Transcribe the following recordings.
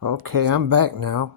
Okay, I'm back now.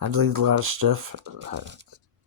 I deleted a lot of stuff,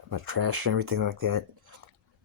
my trash and everything like that,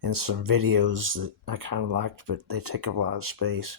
and some videos that I kind of liked, but they take up a lot of space.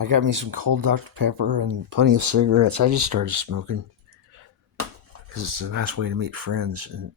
I got me some cold Dr. Pepper and plenty of cigarettes. I just started smoking because it's a nice way to meet friends, and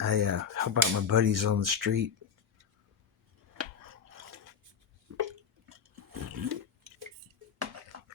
I help out my buddies on the street.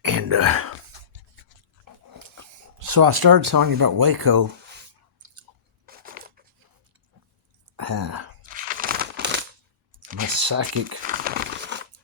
And so I started telling you about Waco. Uh, my psychic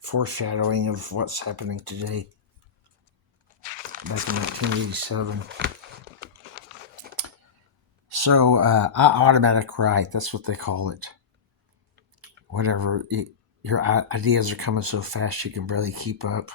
foreshadowing of what's happening today back in 1987. So I automatic write. That's what they call it. Whatever. Your ideas are coming so fast you can barely keep up.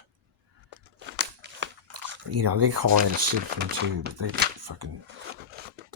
You know, they call it a symptom too, but they fucking,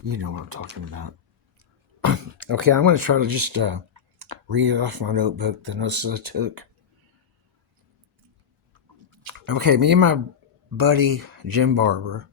you know what I'm talking about. Okay, I'm going to try to just read it off my notebook, the notes that I took. Okay, me and my buddy Jim Barber,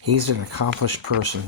he's an accomplished person.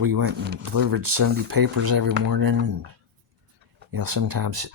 We went and delivered Sunday papers every morning. And, sometimes,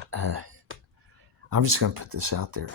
I'm just going to put this out there.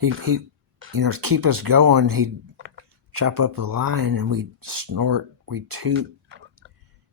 To keep us going, he'd chop up the line and we'd snort, we'd toot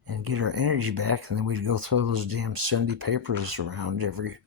and get our energy back. And then we'd go throw those damn Sunday papers around every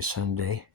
Sunday.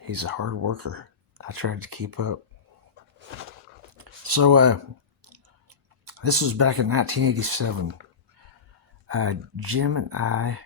He's a hard worker. I tried to keep up. So, this was back in 1987. Jim and I,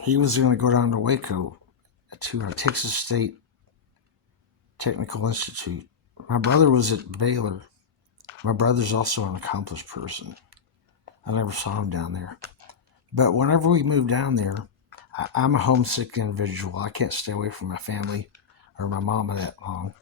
he was going to go down to Waco to Texas State Technical Institute. My brother was at Baylor. My brother's also an accomplished person. I never saw him down there. But whenever we moved down there, I'm a homesick individual. I can't stay away from my family or my mama that long.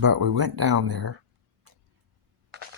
But we went down there,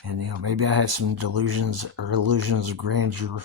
and maybe I had some delusions or illusions of grandeur.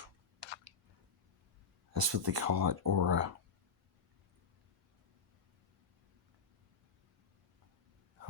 That's what they call it, or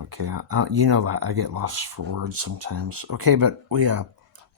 okay, I get lost for words sometimes. Okay, but we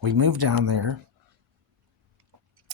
moved down there.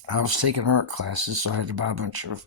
I was taking art classes, so I had to buy a bunch of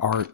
art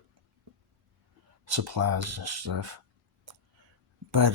supplies and stuff. But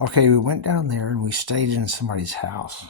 okay, we went down there and we stayed in somebody's house.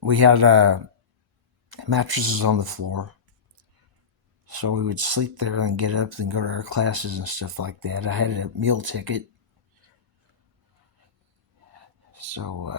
We had mattresses on the floor, so we would sleep there and get up and go to our classes and stuff like that. I had a meal ticket, so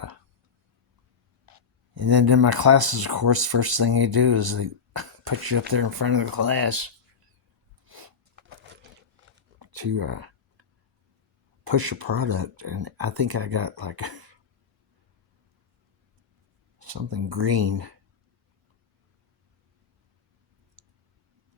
and then in my classes, of course, first thing they do is they put you up there in front of the class to push a product, and I think I got like something green,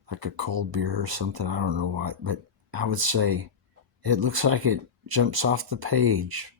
like a cold beer or something. I don't know what, but I would say it looks like it jumps off the page.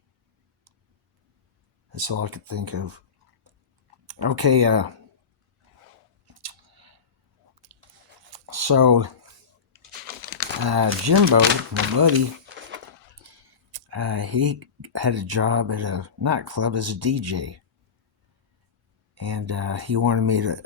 That's all I could think of. Okay, so Jimbo, my buddy, he had a job at a nightclub as a DJ, and he wanted me to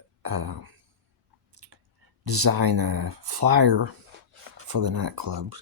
design a flyer for the nightclub.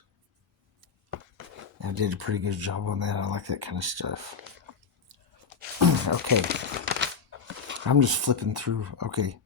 I did a pretty good job on that. I like that kind of stuff. Okay, I'm just flipping through. Okay,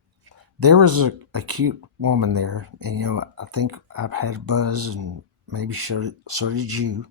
there was a cute woman there, and I think I've had a buzz, and maybe so did you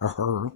or her.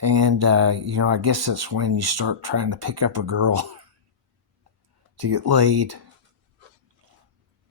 And I guess that's when you start trying to pick up a girl to get laid.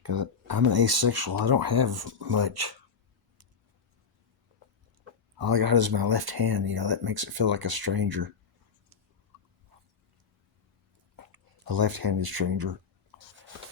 Because I'm an asexual. I don't have much. All I got is my left hand. That makes it feel like a stranger. A left-handed stranger.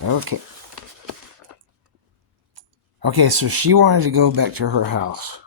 Okay. Okay, so she wanted to go back to her house.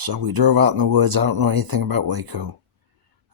So we drove out in the woods. I don't know anything about Waco.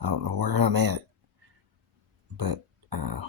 I don't know where I'm at. But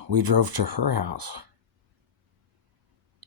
we drove to her house.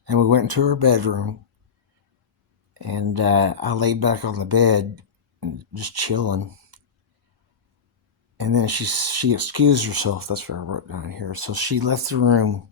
And we went into her bedroom. And I laid back on the bed and just chilling. And then she excused herself. That's what I wrote down here. So she left the room.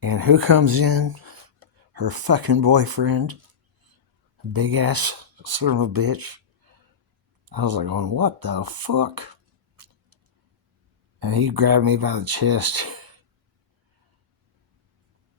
And who comes in? Her fucking boyfriend. Big ass son of a bitch. I was like, going, what the fuck? And he grabbed me by the chest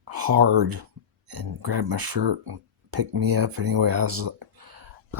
hard and grabbed my shirt and picked me up. Anyway, I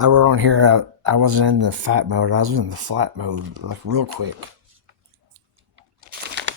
wrote on here, I wasn't in the fight mode. I was in the flight mode, like real quick.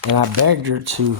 And I begged her to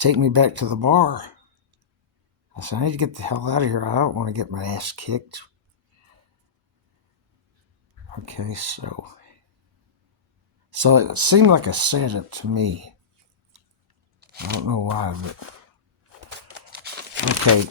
take me back to the bar. I said, I need to get the hell out of here. I don't want to get my ass kicked. Okay, so it seemed like a setup to me. I don't know why, but okay.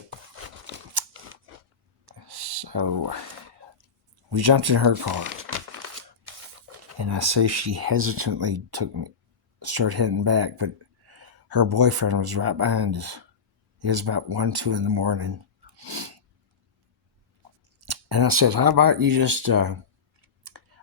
So we jumped in her car, and I say she hesitantly started heading back, but her boyfriend was right behind us. It was about 1, 2 in the morning. And I said, how about you just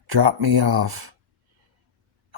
drop me off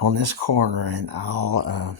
on this corner and I'll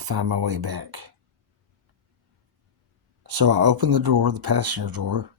find my way back. So I opened the door, the passenger door,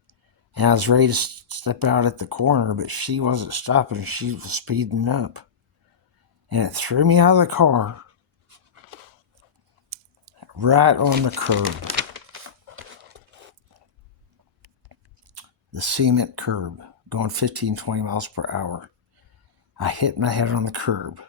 and I was ready to step out at the corner, but she wasn't stopping. She was speeding up. And it threw me out of the car right on the curb. The cement curb, going 15, 20 miles per hour. I hit my head on the curb.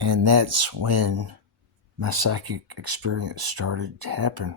And that's when my psychic experience started to happen.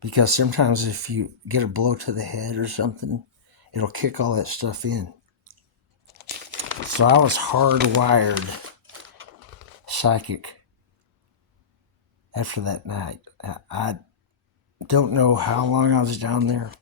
Because sometimes if you get a blow to the head or something, it'll kick all that stuff in. So I was hardwired psychic after that night. I don't know how long I was down there,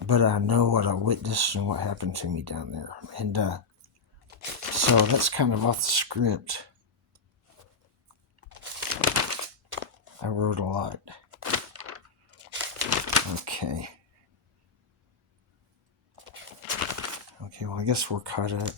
but I know what I witnessed and what happened to me down there. And so that's kind of off the script. I wrote a lot. Okay. Okay, well, I guess we're caught up.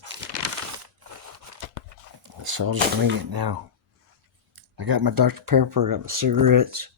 So I'll just wing it now. I got my Dr. Pepper, I got my cigarettes.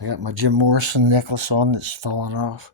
I got my Jim Morrison necklace on that's fallen off.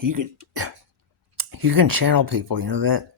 You can channel people, you know that?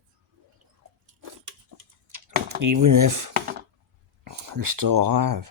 Even if they're still alive.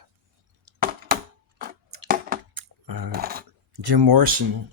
Jim Morrison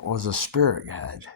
was a spirit guide.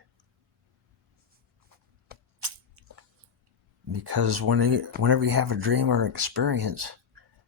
Because whenever you have a dream or experience,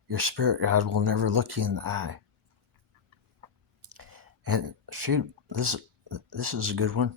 your spirit guide will never look you in the eye. And shoot, this is a good one.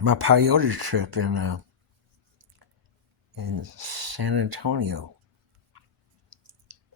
My peyote trip in San Antonio.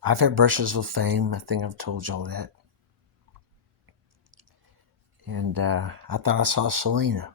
I've had brushes with fame. I think I've told y'all that. And I thought I saw Selena.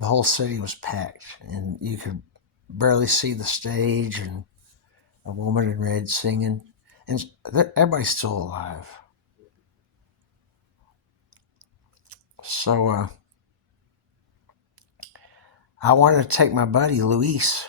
The whole city was packed, and you could barely see the stage, and a woman in red singing. And everybody's still alive. So I wanted to take my buddy Luis,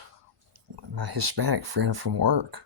my Hispanic friend from work,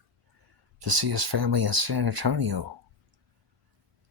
to see his family in San Antonio.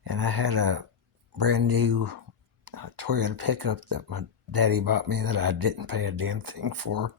And I had a brand new Toyota pickup that my daddy bought me that I didn't pay a damn thing for.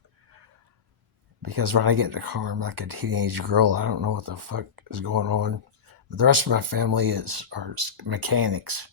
Because when I get in the car, I'm like a teenage girl. I don't know what the fuck is going on. The rest of my family are mechanics.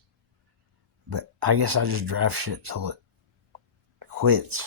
But I guess I just drive shit till it quits.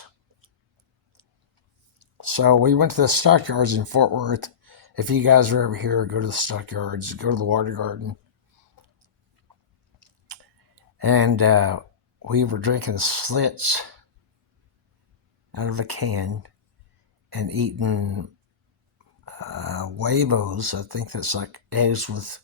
So we went to the stockyards in Fort Worth. If you guys are ever here, go to the stockyards, go to the water garden. And we were drinking slits out of a can and eating huevos. I think that's like eggs with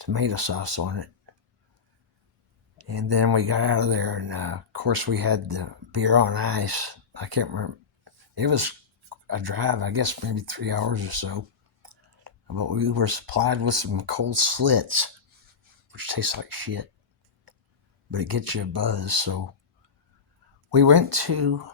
tomato sauce on it. And then we got out of there, and of course we had the beer on ice. I can't remember. It was a drive, I guess maybe 3 hours or so. But we were supplied with some cold slits, which tastes like shit, but it gets you a buzz. So we went to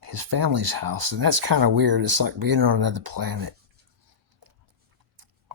his family's house, and that's kind of weird. It's like being on another planet.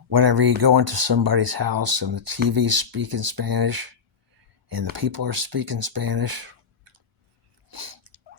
Whenever you go into somebody's house and the TV's speaking Spanish and the people are speaking Spanish,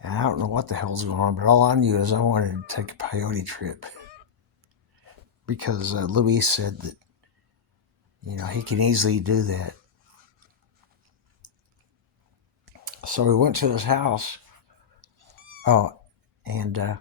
and I don't know what the hell's going on, but all I knew is I wanted to take a peyote trip because Luis said that, he can easily do that. So we went to his house. Oh, and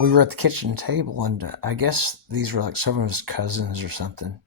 we were at the kitchen table, and I guess these were like some of his cousins or something.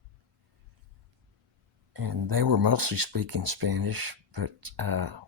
And they were mostly speaking Spanish, but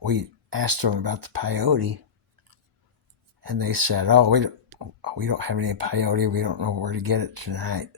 we asked them about the peyote, and they said, "Oh, we don't have any peyote. We don't know where to get it tonight."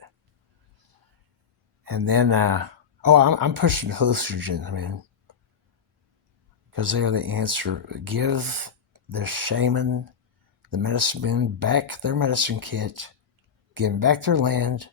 And then, I'm pushing hallucinogens, man, because they are the answer. Give the shaman, the medicine men, back their medicine kit, give them back their land,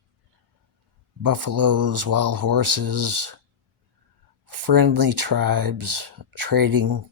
buffaloes, wild horses, friendly tribes, trading.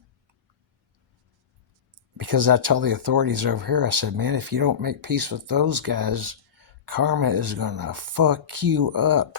Because I tell the authorities over here, I said, man, if you don't make peace with those guys, karma is going to fuck you up.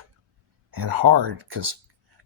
And hard, because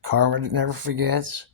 karma never forgets,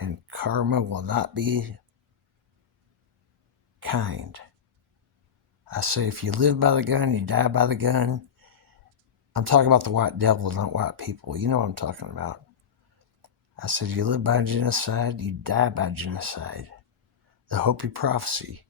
and karma will not be kind. I say if you live by the gun, you die by the gun. I'm talking about the white devil, not white people. You know what I'm talking about. I said you live by genocide, you die by genocide. The Hopi prophecy.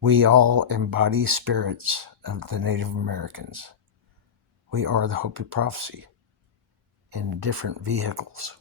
We all embody spirits of the Native Americans. We are the Hopi prophecy in different vehicles.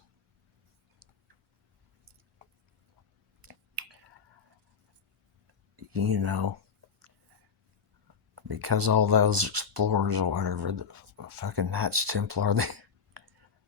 Because all those explorers or whatever, the fucking Knights Templar,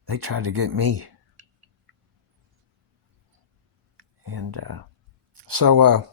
they tried to get me. And so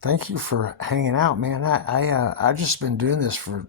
thank you for hanging out, man. I just been doing this for a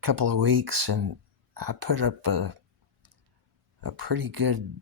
couple of weeks, and I put up a pretty good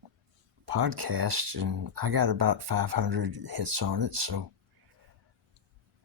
podcast, and I got about 500 hits on it. So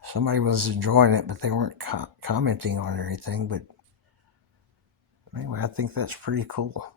somebody was enjoying it, but they weren't commenting on anything. But anyway, I think that's pretty cool.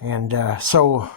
And so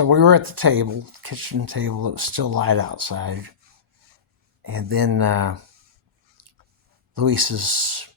we were at the table, kitchen table. It was still light outside. And then Luis's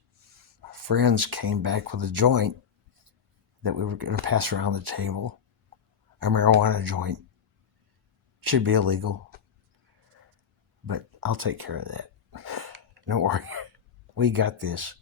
friends came back with a joint that we were going to pass around the table, a marijuana joint. Should be illegal, but I'll take care of that. Don't worry. We got this.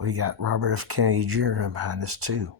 We got Robert F. Kennedy Jr. behind us too.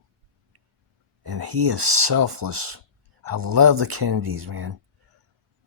And he is selfless. I love the Kennedys, man.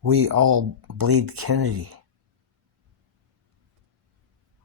We all bleed Kennedy.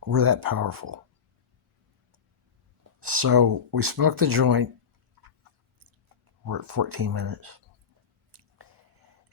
We're that powerful. So we smoked the joint. We're at 14 minutes.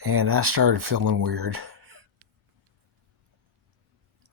And I started feeling weird.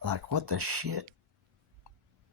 Like, what the shit?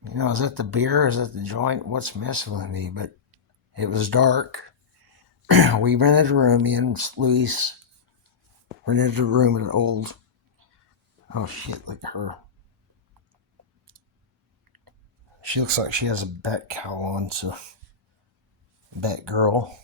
Is that the beer? Is that the joint? What's messing with me? But it was dark. We rented a room in Luis. Rented a room at an old. Oh shit! Look at her. She looks like she has a bat cowl on. So, bat girl.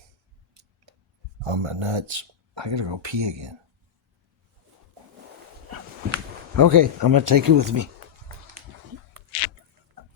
On my nuts. I gotta go pee again. Okay, I'm gonna take you with me.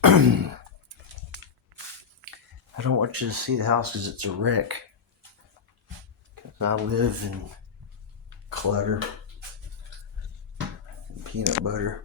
I don't want you to see the house because it's a wreck. Because I live in clutter and peanut butter.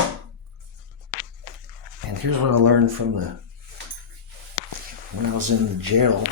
And here's what I learned from when I was in the jail,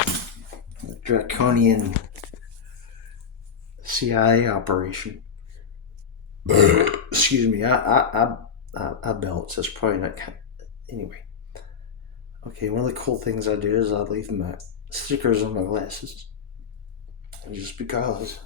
the draconian CIA operation. Excuse me. I belch. That's probably not. Anyway. Okay. One of the cool things I do is I leave my stickers on my glasses, just because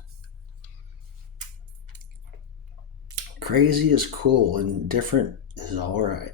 crazy is cool and different is all right.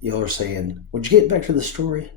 Y'all are saying, "Would you get back to the story?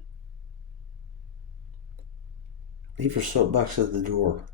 Leave your soapbox at the door."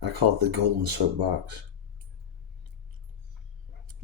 I call it the golden soapbox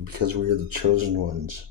because we are the chosen ones,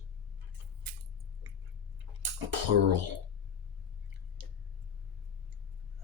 plural.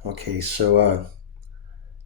Okay, so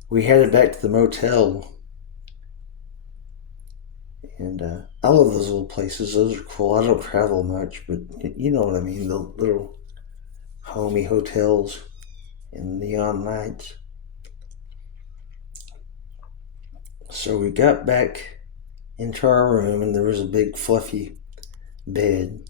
we headed back to the motel, and I love those little places. Those are cool. I don't travel much, but you know what I mean. The little homey hotels and neon lights. So we got back into our room, and there was a big fluffy bed,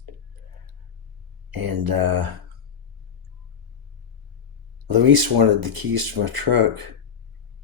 and Luis wanted the keys to my truck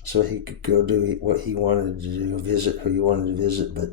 so he could go do what he wanted to do, visit who he wanted to visit, but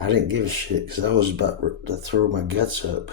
I didn't give a shit because I was about to throw my guts up.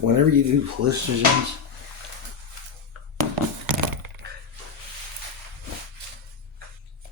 Whenever you do hallucinogens,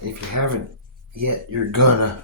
if you haven't yet, you're gonna.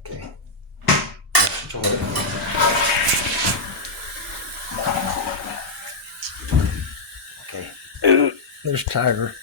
Okay. Okay. There's Tiger.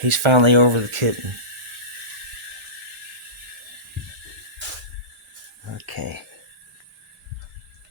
He's finally over the kitten. Okay.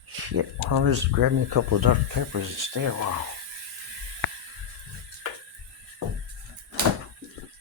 Shit. Well, I'll just grab me a couple of Dr. Peppers and stay a while.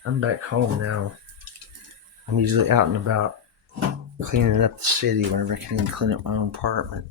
I'm back home now. I'm usually out and about cleaning up the city whenever I can even clean up my own apartment.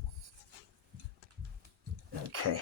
Okay.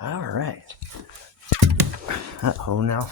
All right. Uh-oh now.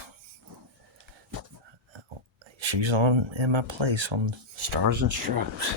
She's on in my place on Stars and Stripes.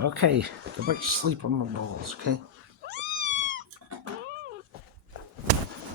Okay, go back to sleep on my balls, okay?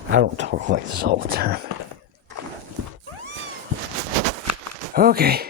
I don't talk like this all the time. Okay.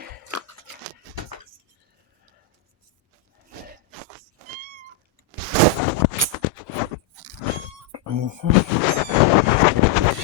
This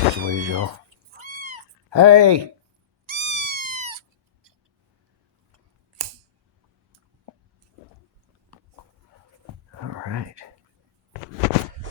is the way to go. Hey! All right.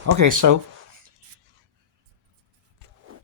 Okay, so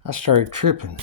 I started tripping.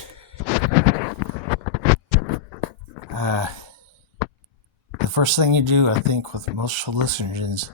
The first thing you do, I think, with most hallucinogens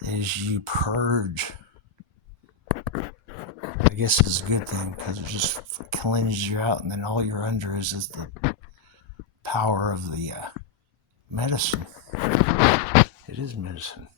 is you purge. I guess it's a good thing because it just cleanses you out, and then all you're under is the power of the medicine. It is medicine.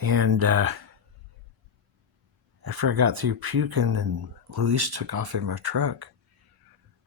And after I got through puking and Luis took off in my truck,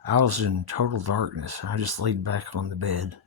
I was in total darkness. I just laid back on the bed.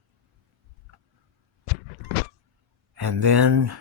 And then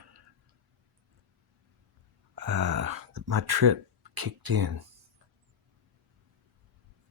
my trip kicked in.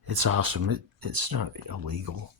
It's awesome. It's not illegal.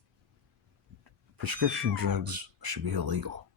Prescription drugs should be illegal.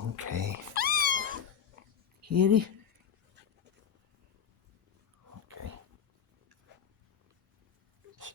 Okay. Kitty. Okay.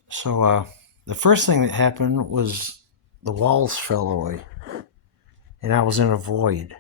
So the first thing that happened was the walls fell away. And I was in a void.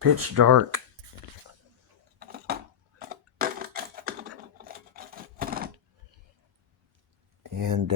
Pitch dark. And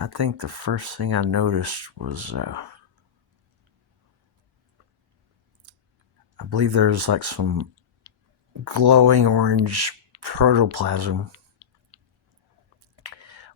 I think the first thing I noticed was I believe there's like some glowing orange protoplasm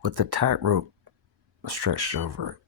with the tightrope stretched over it.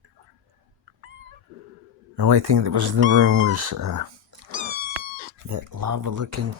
The only thing that was in the room was that lava-looking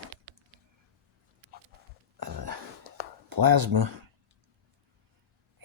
plasma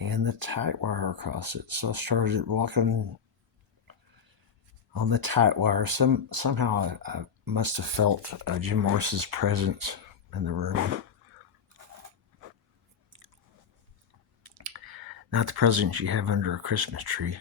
and the tight wire across it. So I started walking on the tight wire. Somehow I must have felt Jim Morris's presence in the room. Not the presence you have under a Christmas tree.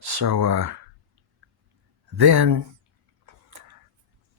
So then,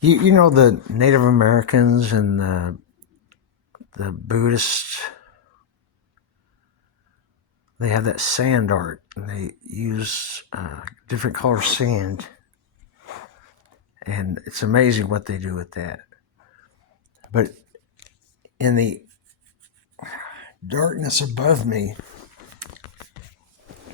you know the Native Americans and the Buddhists, they have that sand art, and they use different color sand, and it's amazing what they do with that. But in the darkness above me,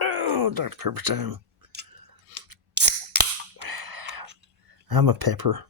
oh, Dr. Pepper time. I'm a pepper.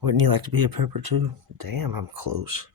Wouldn't you like to be a pepper too? Damn, I'm close.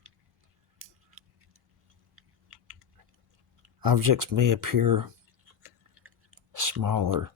Objects may appear smaller.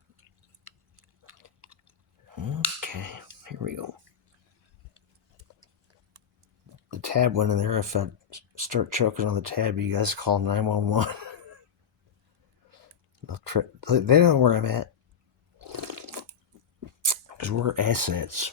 Okay, here we go. The tab went in there. If I start choking on the tab, you guys call 911. They don't know where I'm at. Because we're assets.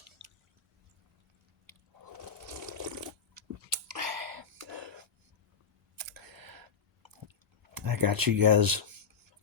I got you guys.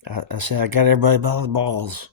I said I got everybody by the balls.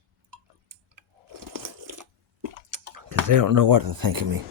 Because they don't know what to think of me.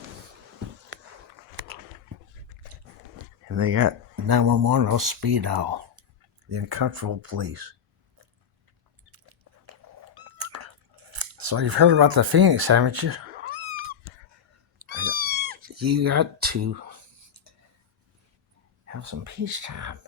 And they got 911 on speed dial. The uncomfortable police. So you've heard about the Phoenix, haven't you? You got to have some peace time.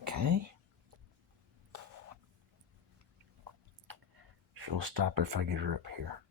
Okay? She'll stop if I get her up here.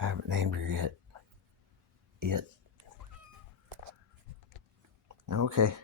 I haven't named her yet. Okay.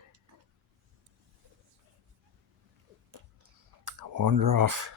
I wander off.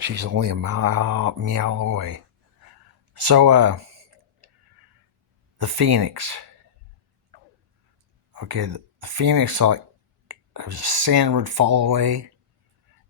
She's only a meow away. So, the Phoenix. Okay, the Phoenix, like, sand would fall away,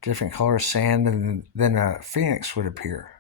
different color sand, and then a Phoenix would appear.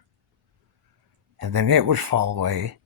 And then it would fall away,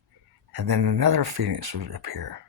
and then another Phoenix would appear.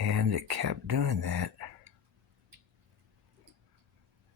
And it kept doing that.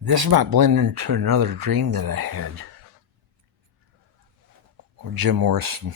This might blend into another dream that I had. Or Jim Morrison.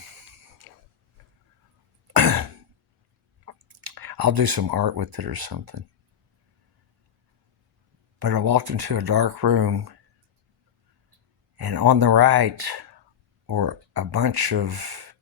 I'll do some art with it or something. But I walked into a dark room, and on the right were a bunch of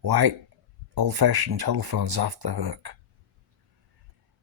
white old-fashioned telephones off the hook.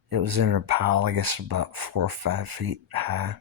It was in a pile, I guess about 4 or 5 feet high.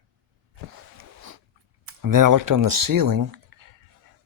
And then I looked on the ceiling,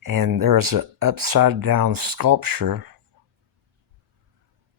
and there was an upside-down sculpture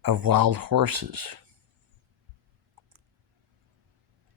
of wild horses.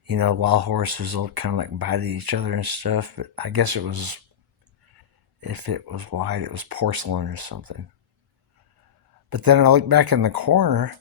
You know, wild horses will kind of like bite at each other and stuff, but I guess it was, if it was white, it was porcelain or something. But then I looked back in the corner,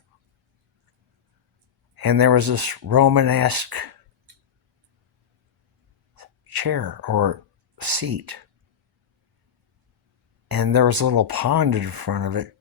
and there was this Romanesque chair or seat. And there was a little pond in front of it.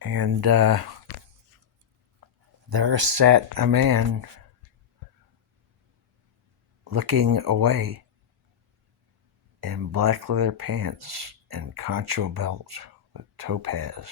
And there sat a man looking away in black leather pants and concho belt with topaz.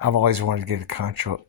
I've always wanted to get a concho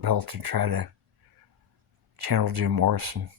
belt and try to channel Jim Morrison.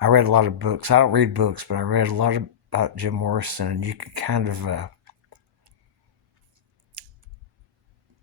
I read a lot of books. I don't read books, but I read a lot about Jim Morrison, and you can kind of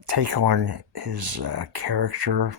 take on his character,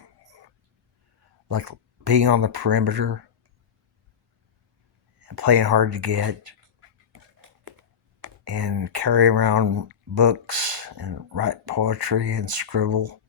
like being on the perimeter and playing hard to get and carry around books and write poetry and scribble.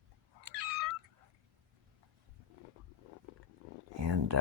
And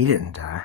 he didn't die.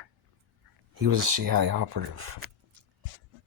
He was a CIA operative,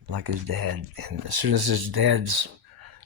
like his dad. And as soon as his dad's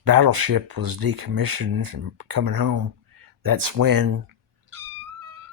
battleship was decommissioned and coming home, that's when,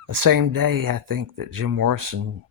the same day, I think, that Jim Morrison,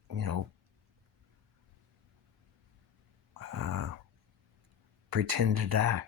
pretended to die.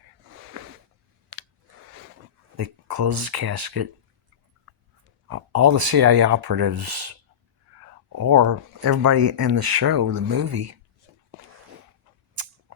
They closed his casket. All the CIA operatives, or everybody in the show, the movie,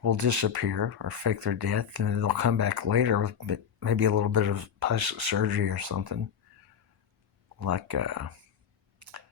will disappear or fake their death, and they'll come back later with maybe a little bit of plastic surgery or something, like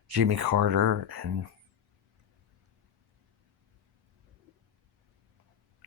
Jimmy Carter and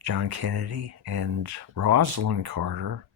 John Kennedy and Rosalind Carter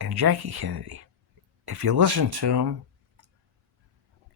and Jackie Kennedy. If you listen to them,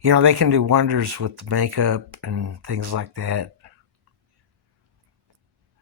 they can do wonders with the makeup and things like that.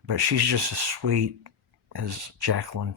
But she's just as sweet as Jacqueline.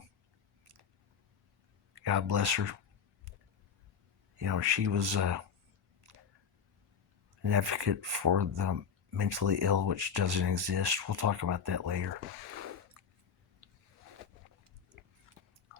God bless her. She was an advocate for the mentally ill, which doesn't exist. We'll talk about that later.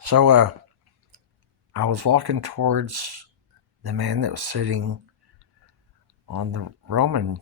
So I was walking towards the man that was sitting on the Roman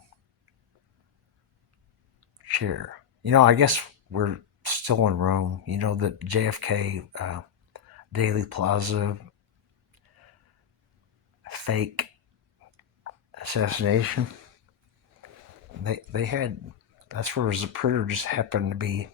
chair. I guess we're still in Rome. The JFK Daily Plaza fake assassination. They had, that's where Zapruder just happened to be,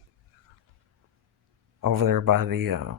over there by the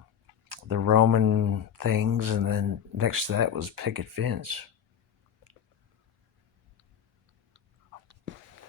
Roman things, and then next to that was picket fence.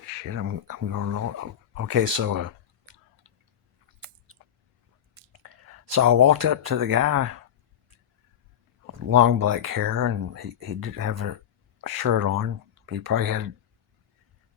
Shit, I'm going on. Okay, so I walked up to the guy with long black hair, and he didn't have a shirt on. He probably had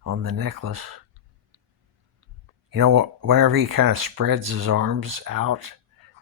on the necklace. Whenever he kind of spreads his arms out,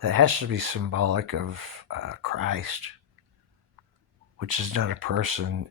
that has to be symbolic of Christ, which is not a person,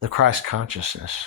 the Christ consciousness.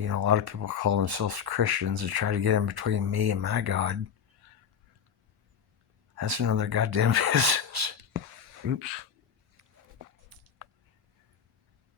A lot of people call themselves Christians and try to get in between me and my God. That's another goddamn business. Oops.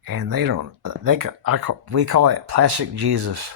And we call it plastic Jesus.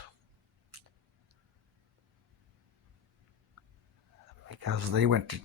Because they went to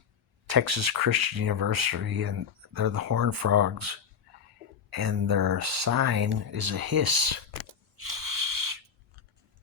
Texas Christian University, and they're the Horned Frogs, and their sign is a hiss,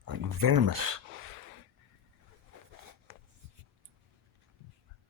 like venomous.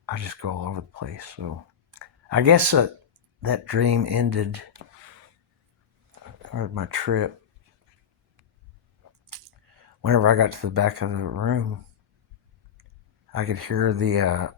I just go all over the place. So I guess that dream ended, or my trip, whenever I got to the back of the room. I could hear the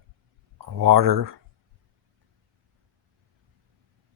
water,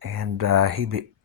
and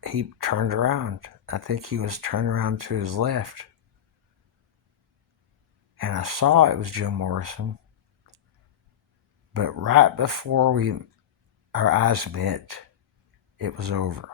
he turned around. I think he was turned around to his left, and I saw it was Jim Morrison. But right before our eyes met, it was over,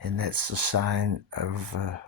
and that's the sign of a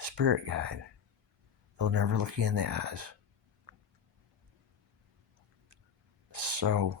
spirit guide. They'll never look you in the eyes. So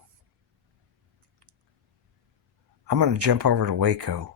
I'm going to jump over to Waco.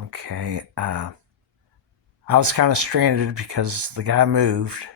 Okay. I was kind of stranded because the guy moved,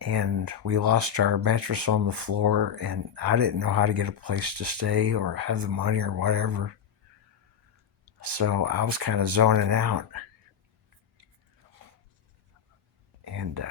and we lost our mattress on the floor, and I didn't know how to get a place to stay or have the money or whatever. So I was kind of zoning out. And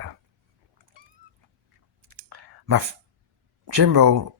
Jimbo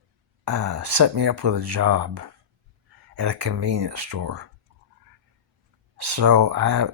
set me up with a job at a convenience store. So I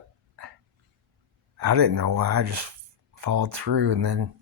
didn't know why. I just followed through, and then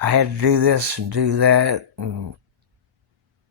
I had to do this and do that and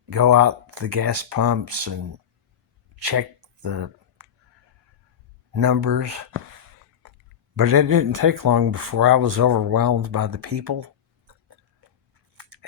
go out to the gas pumps and check the numbers. But it didn't take long before I was overwhelmed by the people.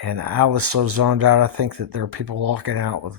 And I was so zoned out, I think that there were people walking out with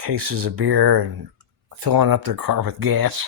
cases of beer and filling up their car with gas.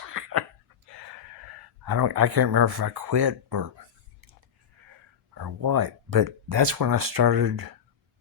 I can't remember if I quit or what, but that's when I started.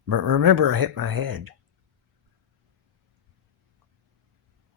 Remember, I hit my head,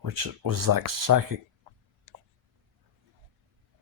which was like psychic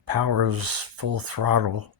powers full throttle.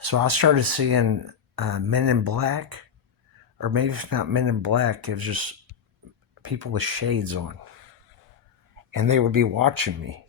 So I started seeing Men in Black, or maybe it's not Men in Black, it was just people with shades on. And they would be watching me,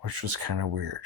which was kind of weird.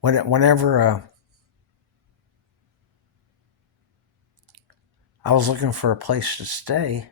Whenever I was looking for a place to stay,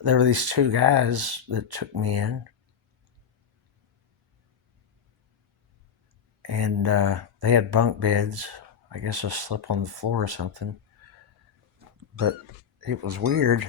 there were these two guys that took me in. And they had bunk beds. I guess I slept on the floor or something. But it was weird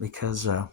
because I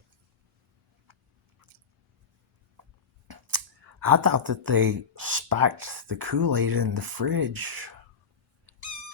thought that they spiked the Kool-Aid in the fridge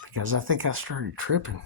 because I think I started tripping.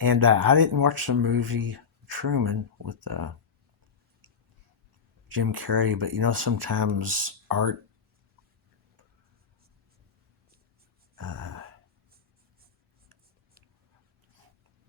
And I didn't watch the movie Truman with Jim Carrey, but sometimes art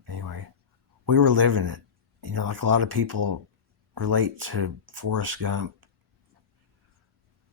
anyway, we were living it. Like a lot of people relate to Forrest Gump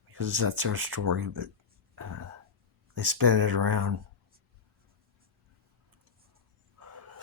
because that's our story, but they spin it around.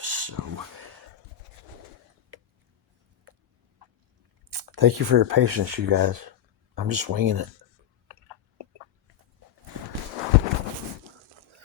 So, thank you for your patience, you guys. I'm just winging it.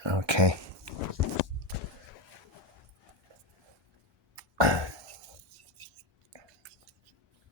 Okay.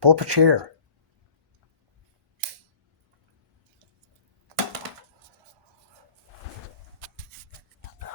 Pull up a chair.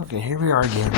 Okay, here we are again.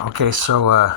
Okay, so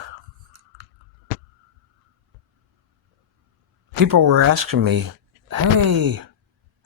people were asking me, hey,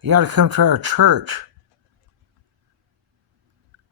you ought to come to our church.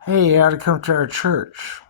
Hey, you ought to come to our church.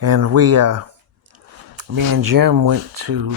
And me and Jim went to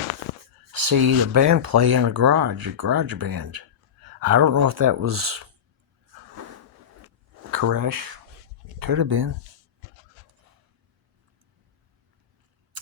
see a band play in a garage band. I don't know if that was Koresh. It could have been.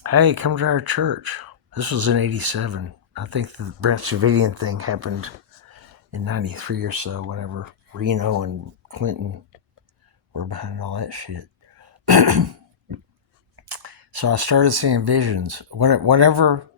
Hey, come to our church. This was in 87. I think the Branch Davidian thing happened in 93 or so, whenever Reno and Clinton were behind all that shit. So I started seeing visions. Whenever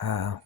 I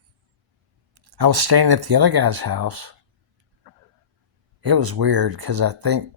was staying at the other guy's house, it was weird because I think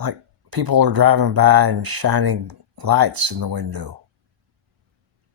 like people were driving by and shining lights in the window,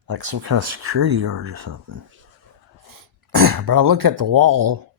like some kind of security guard or something. But I looked at the wall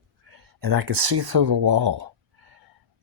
and I could see through the wall,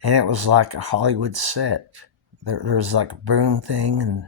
and it was like a Hollywood set. There was like a boom thing and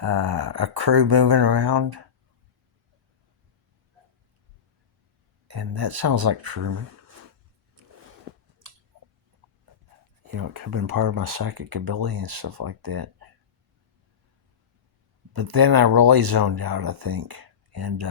a crew moving around. And that sounds like Truman. It could have been part of my psychic ability and stuff like that. But then I really zoned out, I think. And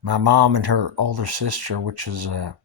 my mom and her older sister, which is a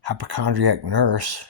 hypochondriac nurse,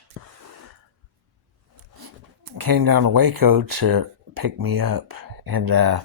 came down to Waco to pick me up. And I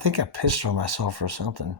think I pissed on myself or something.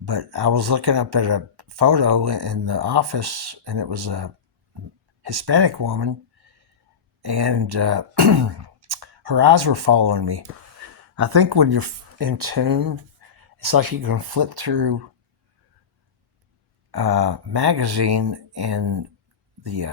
But I was looking up at a photo in the office, and it was a Hispanic woman, and her eyes were following me. I think when you're in tune, it's like you can flip through a magazine and the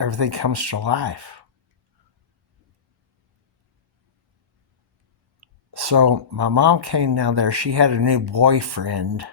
everything comes to life. So my mom came down there. She had a new boyfriend.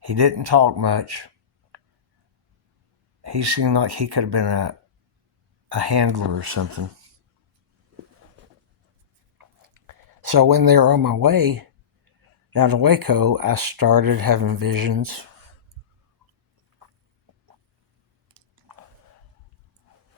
He didn't talk much. He seemed like he could have been a handler or something. So when they were on my way down to Waco, I started having visions.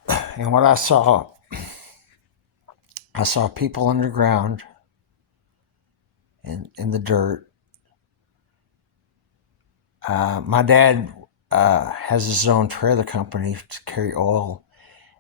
And what I saw people underground in the dirt. My dad has his own trailer company to carry oil,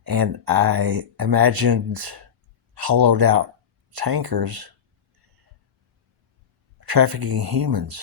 and I imagined hollowed out tankers trafficking humans.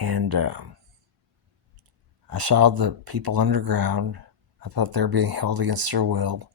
And I saw the people underground. I thought they were being held against their will.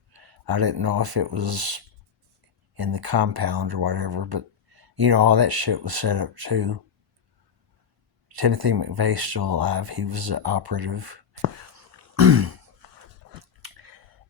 I didn't know if it was in the compound or whatever, but all that shit was set up too. Timothy McVeigh's still alive. He was the operative.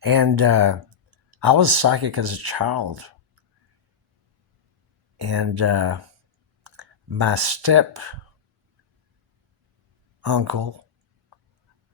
And I was psychic as a child. And my step uncle,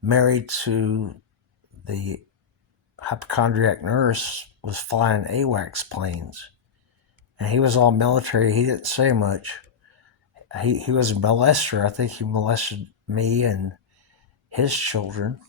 married to the hypochondriac nurse, was flying AWACS planes. And he was all military. He didn't say much. He was a molester. I think he molested me and his children.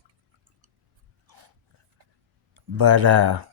But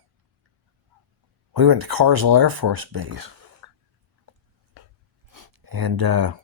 we went to Carswell Air Force Base. And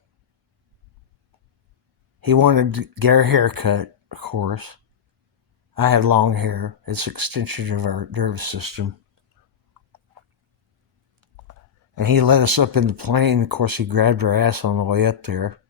he wanted to get a haircut, of course. I had long hair. It's an extension of our nervous system. And he let us up in the plane. Of course, he grabbed our ass on the way up there.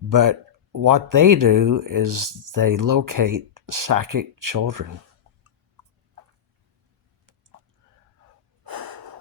But what they do is they locate psychic children.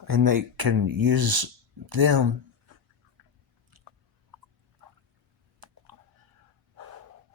And they can use them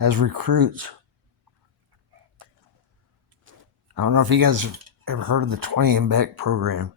as recruits. I don't know if you guys have ever heard of the 20 and Back program.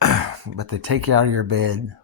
But they take you out of your bed.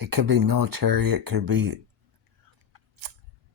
It could be military. It could be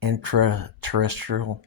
intraterrestrial.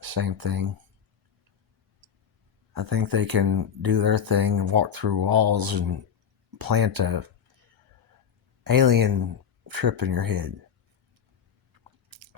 Same thing. I think they can do their thing and walk through walls and plant a alien trip in your head.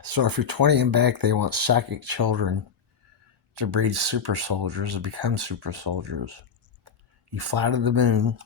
So if you're 20 and back, they want psychic children to breed super soldiers and become super soldiers. You fly to the moon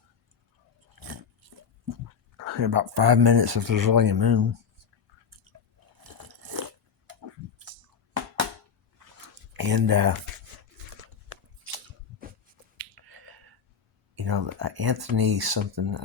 in about 5 minutes if there's really a moon. And, Anthony something,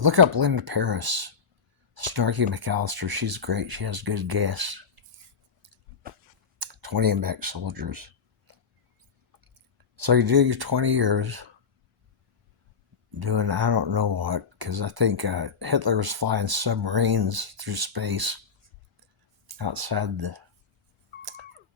look up Linda Paris, Snarky McAllister. She's great. She has good guests. 20 and back soldiers. So you do your 20 years doing I don't know what, because I think Hitler was flying submarines through space outside the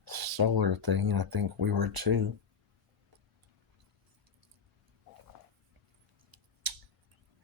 solar thing, and I think we were too.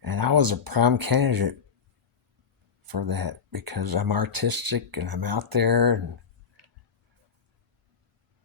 And I was a prime candidate for that because I'm artistic and I'm out there and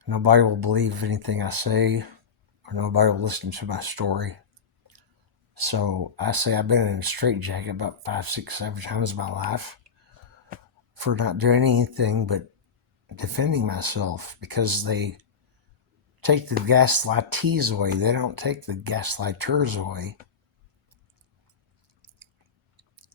nobody will believe anything I say or nobody will listen to my story. So I say I've been in a straitjacket about 5, 6, 7 times in my life for not doing anything but defending myself because they take the gaslightees away. They don't take the gaslighters away.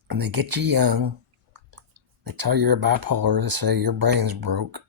And they get you young. They tell you you're bipolar. They say your brain's broke.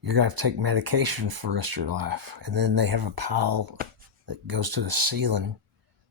You're going to have to take medication for the rest of your life. And then they have a pile that goes to the ceiling.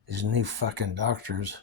These new fucking doctors.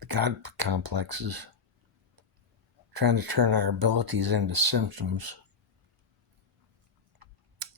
The God complexes. Trying to turn our abilities into symptoms.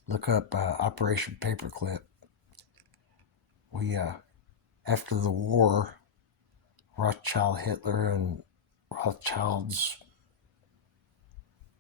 Look up Operation Paperclip. We, after the war, Rothschild, Hitler, and Rothschild's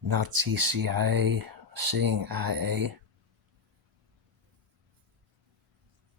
Nazi CIA, seeing IA,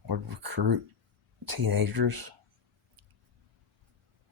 would recruit teenagers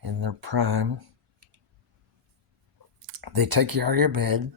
in their prime. They take you out of your bed.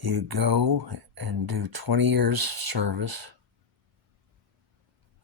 You go and do 20 years service.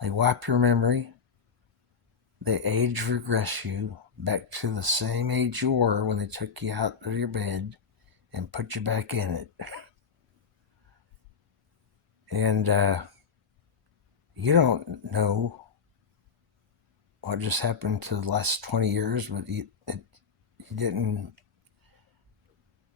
They wipe your memory. They age regress you back to the same age you were when they took you out of your bed and put you back in it. And you don't know what just happened to the last 20 years, but you didn't,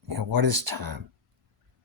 what is time?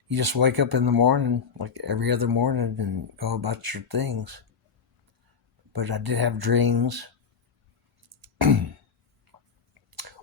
You just wake up in the morning like every other morning and go about your things. But I did have dreams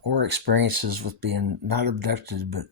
or experiences with being not abducted, but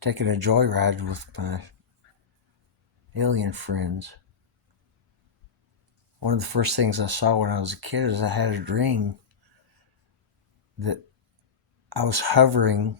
taking a joyride with my alien friends. One of the first things I saw when I was a kid is I had a dream that I was hovering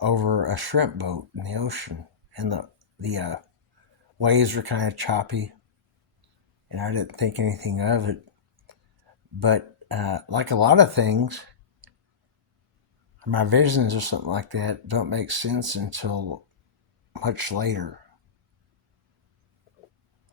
over a shrimp boat in the ocean, and the waves were kind of choppy, and I didn't think anything of it. But like a lot of things, my visions or something like that don't make sense until much later,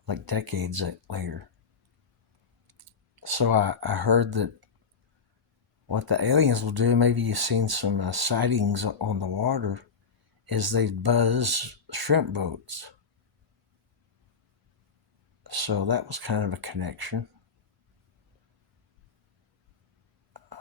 like decades later. So I heard that what the aliens will do, maybe you've seen some sightings on the water, is they buzz shrimp boats. So that was kind of a connection.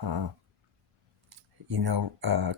Uh,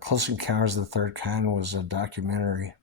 Close Encounters of the Third Kind was a documentary.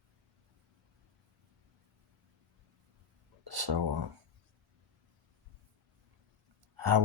So I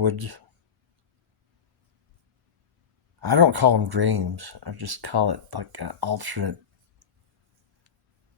don't call them dreams. I just call it like an alternate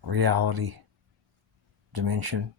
reality dimension.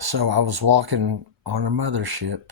So I was walking on a mothership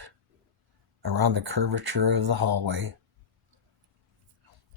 around the curvature of the hallway,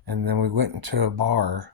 and then we went into a bar,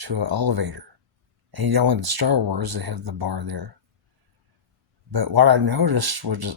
to an elevator. And in Star Wars they have the bar there. But what I noticed was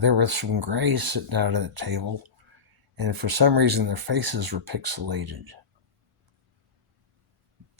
there was some grays sitting down at the table, and for some reason their faces were pixelated.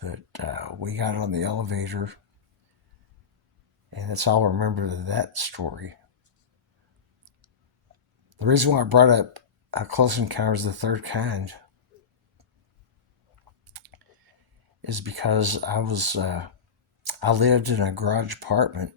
But we got on the elevator, and that's all I remember of that story. The reason why I brought up Close Encounters of the Third Kind is because I lived in a garage apartment.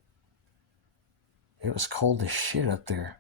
It was cold as shit up there.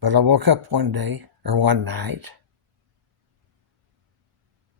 But I woke up one night,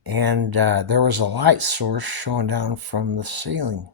and there was a light source showing down from the ceiling.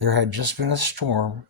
There had just been a storm.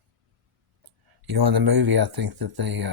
In the movie, I think that they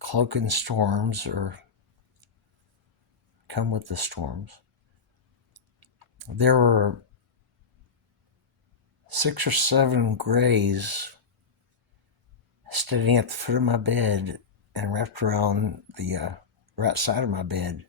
cloak in storms or come with the storms. There were 6 or 7 grays standing at the foot of my bed and wrapped around the right side of my bed.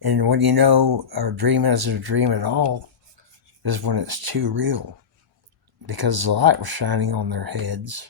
And when a dream isn't a dream at all is when it's too real, because the light was shining on their heads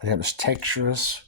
and it was texturous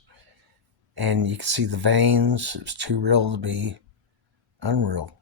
and you could see the veins. It was too real to be unreal.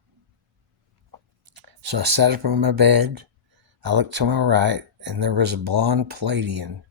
So I sat up on my bed. I looked to my right, and there was a blonde Palladian.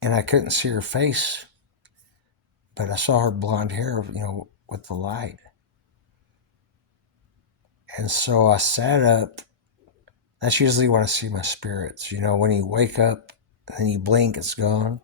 And I couldn't see her face, but I saw her blonde hair, with the light. And so I sat up. That's usually when I see my spirits. When you wake up and then you blink, it's gone.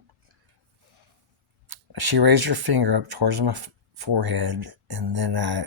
She raised her finger up towards my forehead, and then I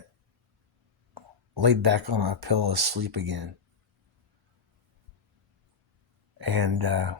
laid back on my pillow asleep again. And I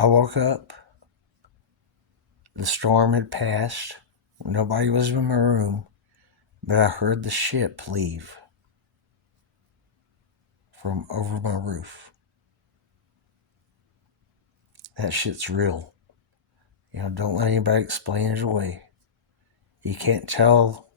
woke up. The storm had passed. Nobody was in my room, but I heard the ship leave from over my roof. That shit's real. Don't let anybody explain it away. You can't tell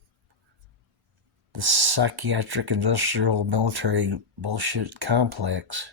the psychiatric industrial military bullshit complex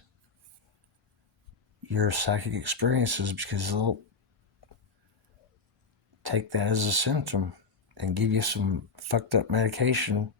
your psychic experiences, because they'll take that as a symptom and give you some fucked up medication,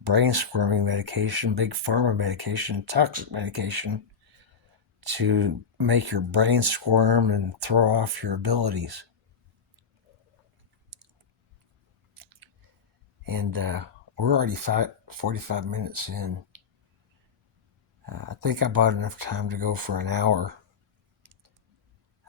brain squirming medication, big pharma medication, toxic medication to make your brain squirm and throw off your abilities. And we're already 45 minutes in. I think I bought enough time to go for an hour.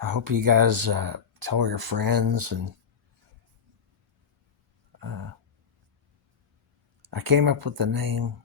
I hope you guys tell your friends. And I came up with the name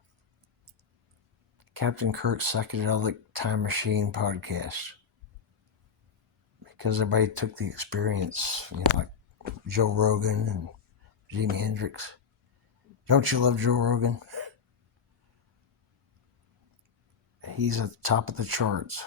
Captain Kirk's Psychedelic Time Machine Podcast because everybody took the experience, like Joe Rogan and Jimi Hendrix. Don't you love Joe Rogan? He's at the top of the charts.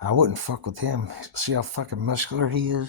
I wouldn't fuck with him. See how fucking muscular he is?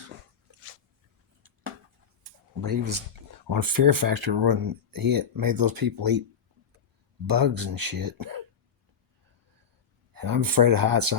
But he was on Fear Factor when he had made those people eat bugs and shit. And I'm afraid of heights.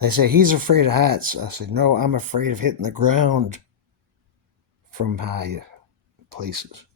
They say he's afraid of heights. I said, no, I'm afraid of hitting the ground from high places.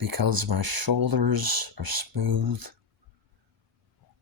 Because my shoulders are smooth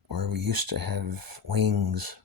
where we used to have wings.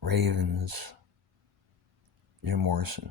Ravens. Jim Morrison.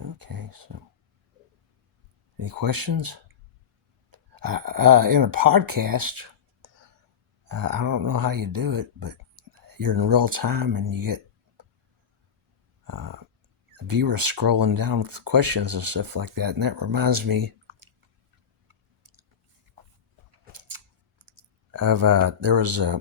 Okay, so any questions? In a podcast, I don't know how you do it, but you're in real time and you get viewers scrolling down with questions and stuff like that. And that reminds me of there was a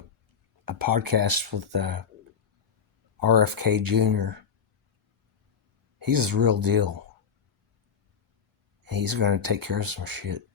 podcast with RFK Jr. He's the real deal. And he's going to take care of some shit.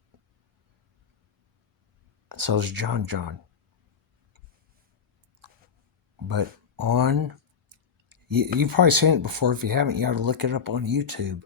So is John. But you've probably seen it before. If you haven't, you ought to look it up on YouTube.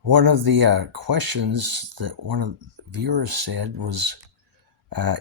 One of the questions that one of the viewers said was,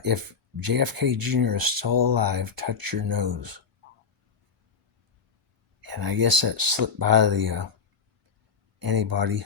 if JFK Jr. is still alive, touch your nose. And I guess that slipped by the anybody.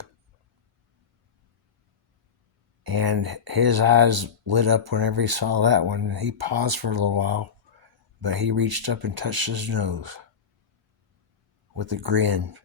And his eyes lit up whenever he saw that one. He paused for a little while, but he reached up and touched his nose with a grin.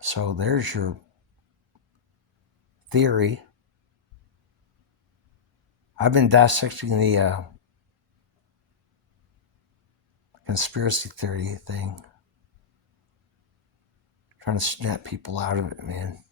So there's your theory. I've been dissecting the conspiracy theory thing. Trying to snap people out of it, man.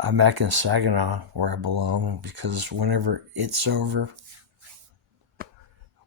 I'm back in Saginaw where I belong, because whenever it's over,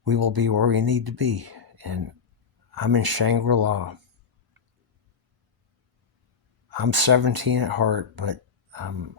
we will be where we need to be. And I'm in Shangri-La. I'm 17 at heart, but I'm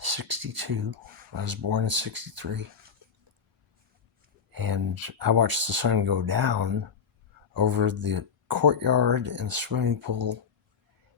62. I was born in 63. And I watched the sun go down over the courtyard and the swimming pool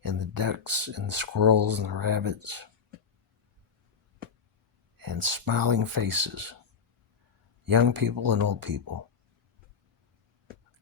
and the ducks and the squirrels and the rabbits and smiling faces, young people and old people,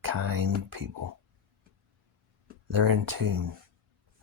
kind people. They're in tune.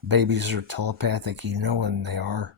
Babies are telepathic, you know when they are,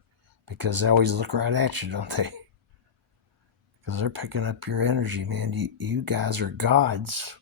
because they always look right at you, don't they? Because they're picking up your energy, man. You guys are gods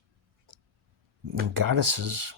and goddesses.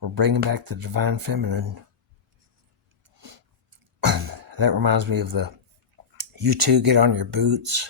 We're bringing back the divine feminine. That reminds me of the U2 Get On Your Boots.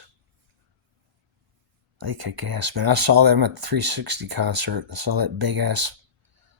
They kick ass, man. I saw them at the 360 concert. I saw that big ass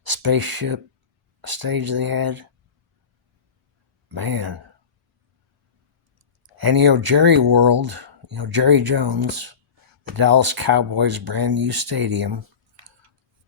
spaceship stage they had. Man. And Jerry World, Jerry Jones, the Dallas Cowboys brand new stadium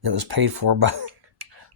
that was paid for by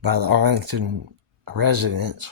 the Arlington residents.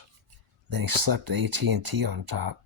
Then he slept the AT&T on top.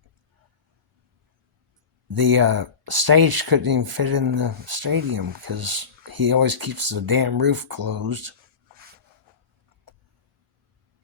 The stage couldn't even fit in the stadium because he always keeps the damn roof closed.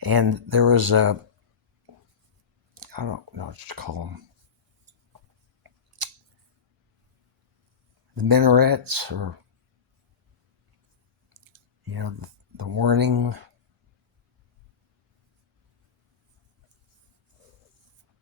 And there was I don't know what to call them, the minarets, or, the warning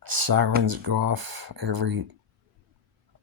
sirens that go off every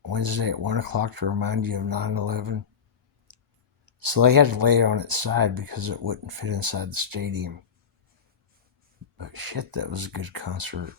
Wednesday at 1 o'clock to remind you of 9/11. So they had to lay it on its side because it wouldn't fit inside the stadium. But shit, that was a good concert.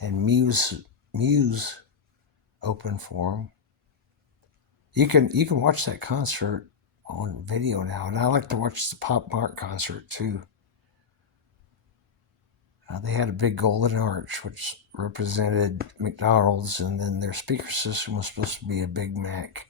And Muse opened for him. You can watch that concert on video now, and I like to watch the Pop Mart concert too. They had a big golden arch which represented McDonald's, and then their speaker system was supposed to be a Big Mac.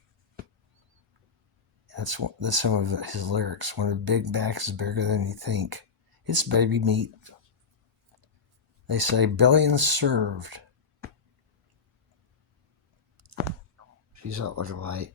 That's some of his lyrics. When a Big Mac is bigger than you think, it's baby meat. They say billions served. She's out like a light.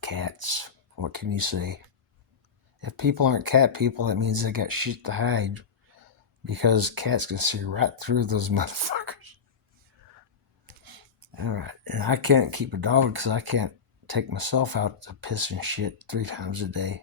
Cats. What can you say? If people aren't cat people, that means they got shit to hide, because cats can see right through those motherfuckers. All right. And I can't keep a dog because I can't take myself out to piss and shit 3 times a day.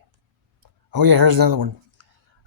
Oh, yeah, here's another one.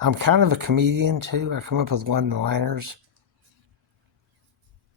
I'm kind of a comedian, too. I come up with one-liners.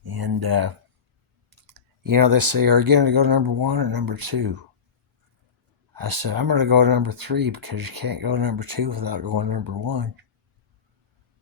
And, they say, are you going to go to number 1 or number 2? I said, I'm going to go to number 3 because you can't go to number 2 without going to number 1.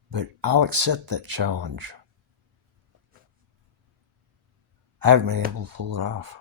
But I'll accept that challenge. I haven't been able to pull it off.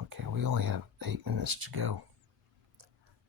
Okay, we only have 8 minutes to go.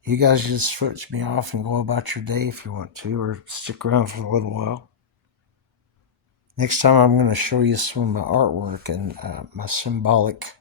You guys just switch me off and go about your day if you want to, or stick around for a little while. Next time I'm going to show you some of my artwork and my symbolic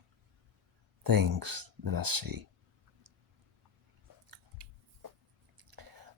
things that I see.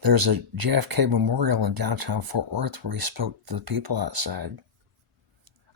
There's a JFK Memorial in downtown Fort Worth where he spoke to the people outside.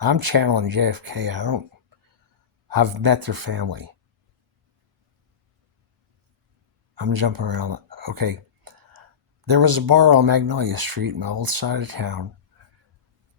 I'm channeling JFK. I've met their family. I'm jumping around. Okay. There was a bar on Magnolia Street, my old side of town,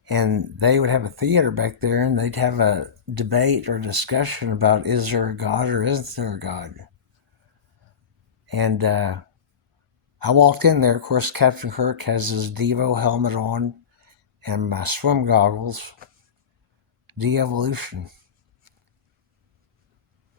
and they would have a theater back there, and they'd have a debate or discussion about, is there a God or isn't there a God? And I walked in there. Of course, Captain Kirk has his Devo helmet on and my swim goggles. De-evolution.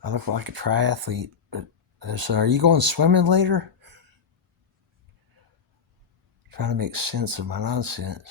I look like a triathlete, but they said, are you going swimming later? Trying to make sense of my nonsense.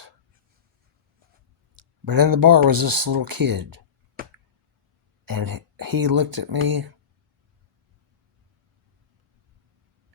But in the bar was this little kid, and he looked at me,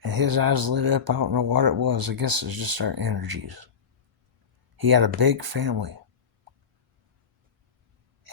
and his eyes lit up. I don't know what it was. I guess it was just our energies. He had a big family.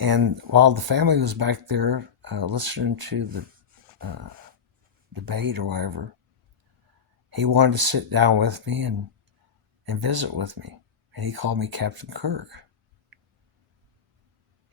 And while the family was back there listening to the debate or whatever, he wanted to sit down with me and visit with me. And he called me Captain Kirk.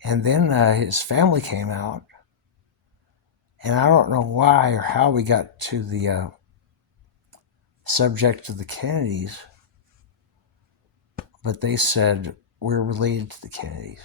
And then his family came out. And I don't know why or how we got to the subject of the Kennedys, but they said, we're related to the Kennedys.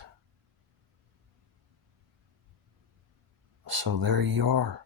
So there you are.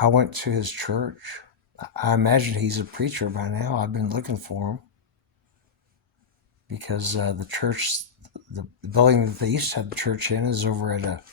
I went to his church. I imagine he's a preacher by now. I've been looking for him because the church, the building that they used to have the church in, is over at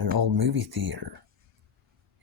an old movie theater.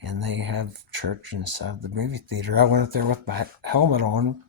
And they have church inside the movie theater. I went up there with my helmet on,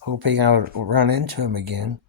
hoping I would run into him again,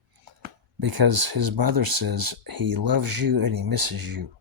because his mother says he loves you and he misses you.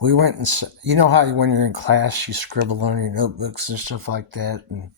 We went and, you know how when you're in class, you scribble on your notebooks and stuff like that, and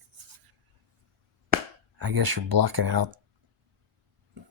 I guess you're blocking out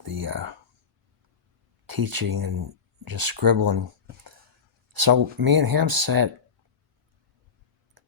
the teaching and just scribbling. So me and him sat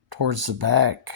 towards the back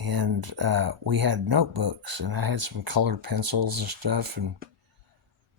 and we had notebooks, and I had some colored pencils and stuff, and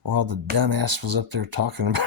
while the dumbass was up there talking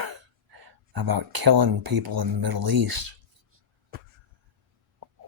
about killing people in the Middle East,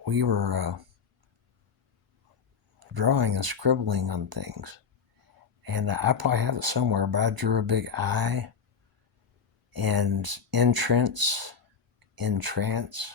we were drawing and scribbling on things. And I probably have it somewhere, but I drew a big I and entrance, in trance.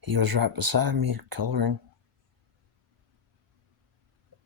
He was right beside me coloring.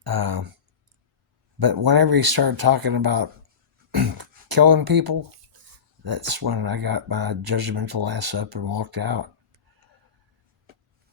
But whenever he started talking about killing people, that's when I got my judgmental ass up and walked out.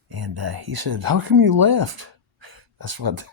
And he said, "How come you left?" That's what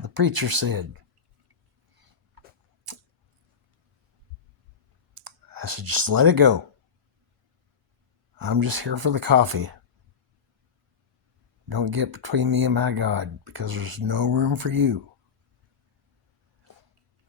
the preacher said. I said, "Just let it go. I'm just here for the coffee. Don't get between me and my God, because there's no room for you."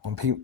When people,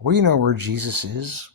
we know where Jesus is.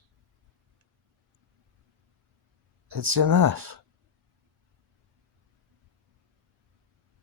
It's in us.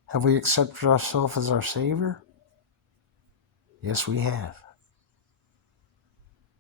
Have we accepted ourselves as our Savior? Yes, we have.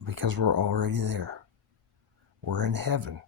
Because we're already there. We're in heaven.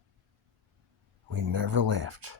We never left.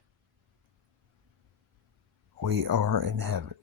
We are in heaven.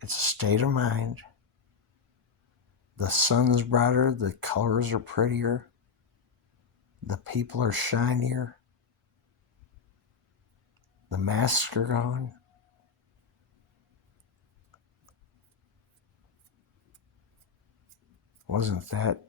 It's a state of mind. The sun's brighter, the colors are prettier, the people are shinier, the masks are gone. Wasn't that?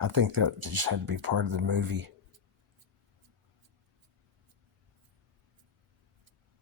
I think that just had to be part of the movie.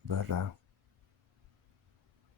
But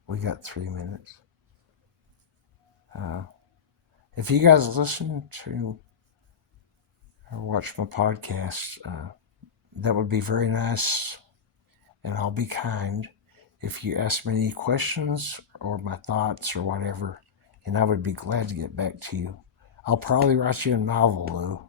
we got 3 minutes. If you guys listen to or watch my podcast, that would be very nice, and I'll be kind if you ask me any questions or my thoughts or whatever, and I would be glad to get back to you. I'll probably write you a novel, though,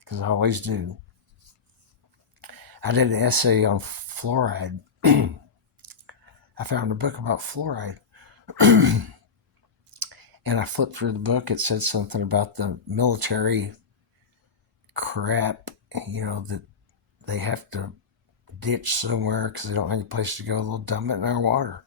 because I always do. I did an essay on fluoride. I found a book about fluoride. And I flipped through the book. It said something about the military crap, that they have to ditch somewhere because they don't have any place to go. They'll dump it in our water.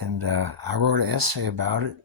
And I wrote an essay about it.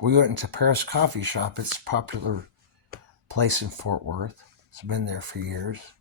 We went into Paris Coffee Shop. It's a popular place in Fort Worth. It's been there for years.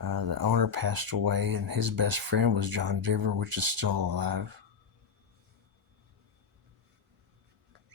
The owner passed away, and his best friend was John Diver, which is still alive.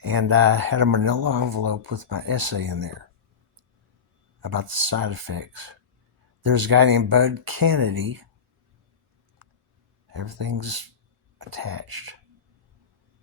And I had a manila envelope with my essay in there about the side effects. There's a guy named Bud Kennedy. Everything's attached.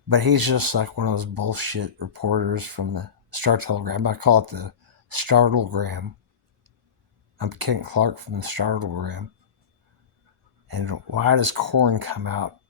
But he's just like one of those bullshit reporters from the Star Telegram. I call it the Startlegram. I'm Kent Clark from the Startlegram. And why does corn come out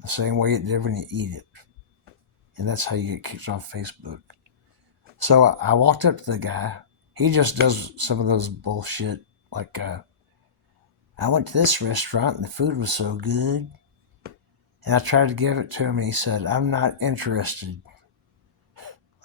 the same way it did when you eat it? And that's how you get kicked off Facebook. So I walked up to the guy. He just does some of those bullshit, like, I went to this restaurant and the food was so good. And I tried to give it to him, and he said, "I'm not interested."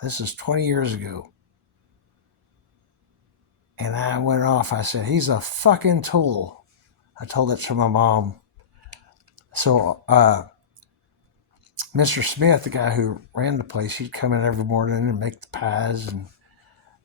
This is 20 years ago. And I went off. I said, "He's a fucking tool." I told that to my mom. So Mr. Smith, the guy who ran the place, he'd come in every morning and make the pies. And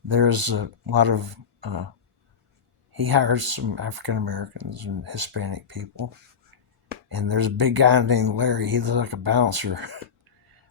there's a lot of, he hires some African Americans and Hispanic people. And there's a big guy named Larry. He looked like a bouncer.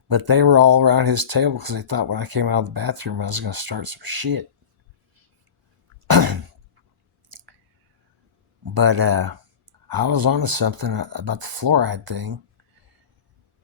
But they were all around his table because they thought when I came out of the bathroom I was going to start some shit. But I was onto something about the fluoride thing.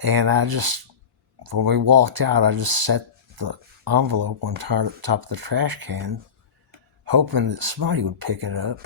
And when we walked out, I just set the envelope on top of the trash can, hoping that somebody would pick it up,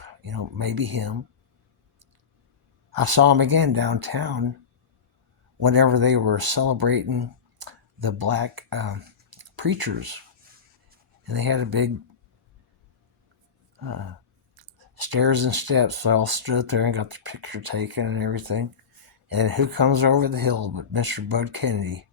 maybe him. I saw him again downtown whenever they were celebrating the black preachers. And they had a big stairs and steps. They all stood there and got their picture taken and everything. And who comes over the hill but Mr. Bud Kennedy?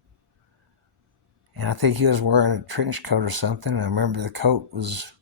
And I think he was wearing a trench coat or something. And I remember the coat was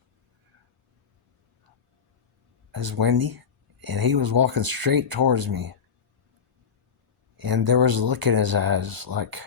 windy. And he was walking straight towards me. And there was a look in his eyes like,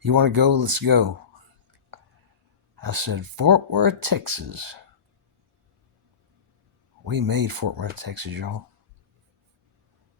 you want to go? Let's go. I said, Fort Worth, Texas. We made Fort Worth, Texas, y'all.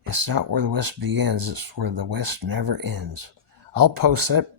It's not where the West begins, it's where the West never ends. I'll post that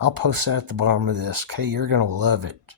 at the bottom of this. Okay, you're going to love it.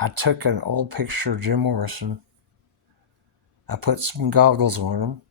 I took an old picture of Jim Morrison. I put some goggles on him.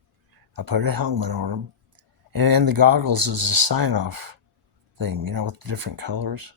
I put a helmet on him. And in the goggles is a sign-off thing, with the different colors.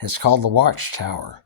It's called the Watchtower.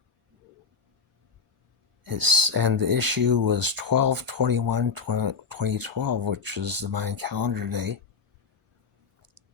And the issue was 12/21/2012, which is the Mayan calendar day.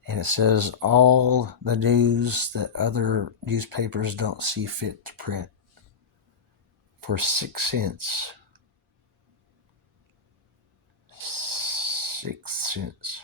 And it says all the news that other newspapers don't see fit to print for 6 cents. 6 cents.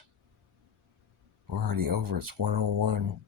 We're already over. It's 101.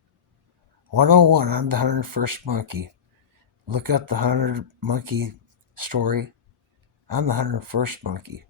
101. I'm the 101st monkey. Look up the 100 monkey story. I'm the 101st monkey.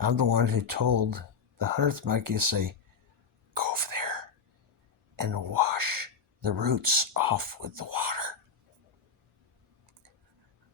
I'm the one who told the 100th monkey to say, go over there and wash the roots off with the water.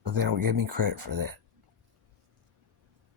But they don't give me credit for that.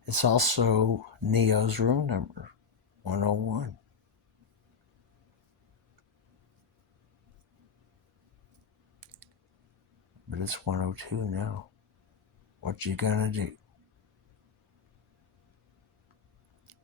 It's also Neo's room number, 101. But it's 102 now. What you gonna do?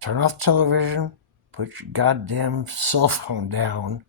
Turn off the television, put your goddamn cell phone down,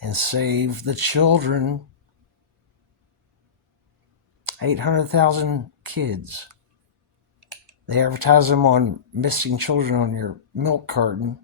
and save the children. 800,000 kids. They advertise them on missing children on your milk carton.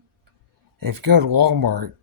And if you go to Walmart,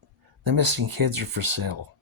the missing kids are for sale.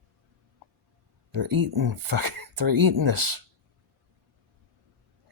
They're eating this.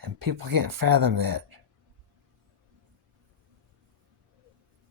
And people can't fathom that.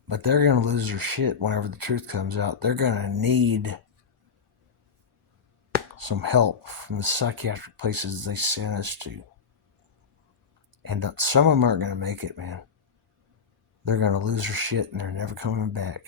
But they're going to lose their shit whenever the truth comes out. They're going to need some help from the psychiatric places they sent us to. And some of them aren't going to make it, man. They're going to lose their shit and they're never coming back.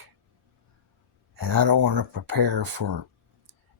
And I don't want to prepare for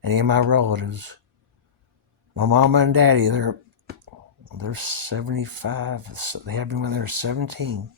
any of my relatives. My mama and daddy, they're 75. They have been when they were 17.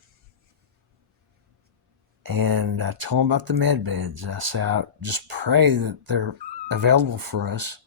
And I told them about the med beds. I said, I just pray that they're available for us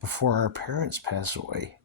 before our parents pass away.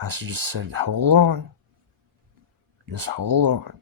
I just said, hold on. Just hold on.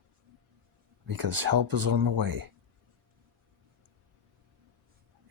Because help is on the way.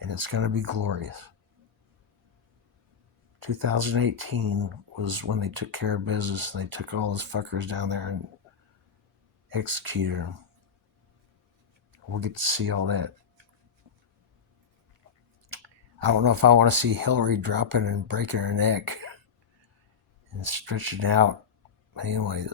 And it's going to be glorious. 2018 was when they took care of business and they took all those fuckers down there and executed them. We'll get to see all that. I don't know if I want to see Hillary dropping and breaking her neck and stretching out. But anyway,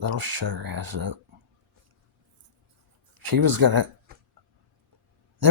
that'll shut her ass up. They were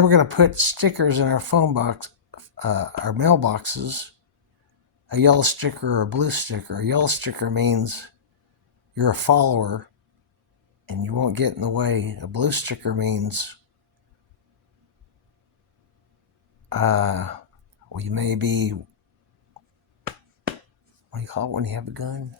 going to put stickers in our phone box, our mailboxes, a yellow sticker or a blue sticker. A yellow sticker means you're a follower and you won't get in the way. A blue sticker means we may be, what do you call it when you have a gun?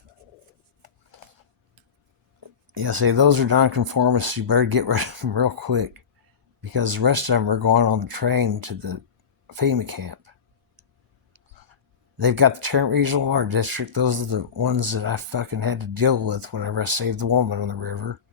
Yeah, say those are nonconformists. You better get rid of them real quick because the rest of them are going on the train to the FEMA camp. They've got the Tarrant Regional Water District. Those are the ones that I fucking had to deal with whenever I saved the woman on the river.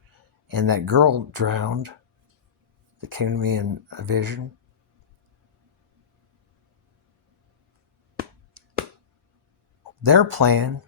And that girl drowned that came to me in a vision. Their plan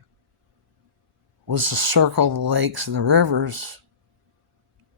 was to circle the lakes and the rivers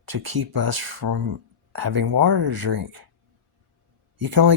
to keep us from having water to drink. You can only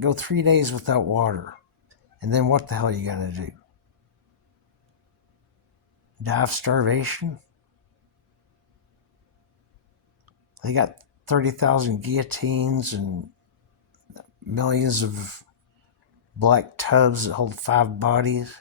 go 3 days without water. And then what the hell are you going to do? Die of starvation? They got 30,000 guillotines and millions of black tubs that hold 5 bodies.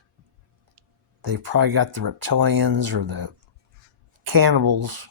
They probably got the reptilians or the cannibals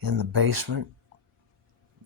in the basement.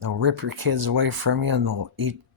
They'll rip your kids away from you and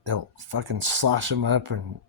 they'll fucking slice them up and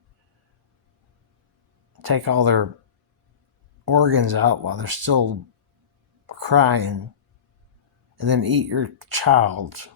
take all their organs out while they're still crying, and then eat your child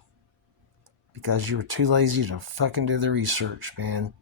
because you were too lazy to fucking do the research, man.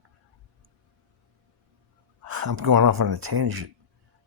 I'm going off on a tangent,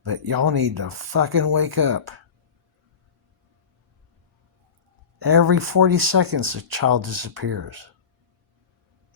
but y'all need to fucking wake up. Every 40 seconds, a child disappears.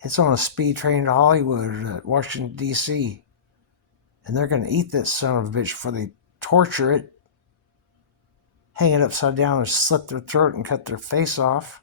It's on a speed train to Hollywood or to Washington, D.C., and they're going to eat that son of a bitch before they torture it, hang it upside down and slit their throat and cut their face off.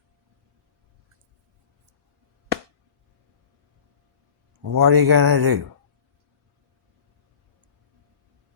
What are you going to do?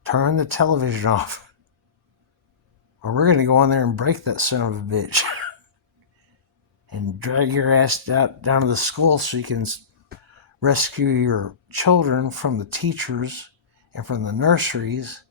Turn the television off. Or we're going to go in there and break that son of a bitch and drag your ass down to the school so you can rescue your children from the teachers and from the nurseries,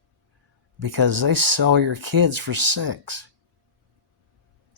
because they sell your kids for sex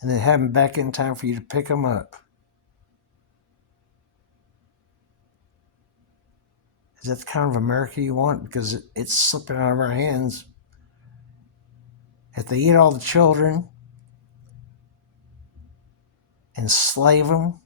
and then have them back in time for you to pick them up. Is that the kind of America you want? Because it's slipping out of our hands. If they eat all the children, enslave them,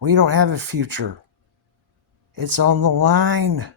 we don't have a future. It's on the line.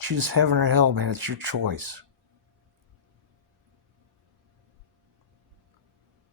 Choose heaven or hell, man. It's your choice.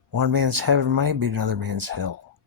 One man's heaven might be another man's hell.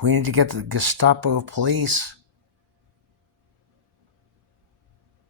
We need to get the Gestapo police,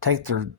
take their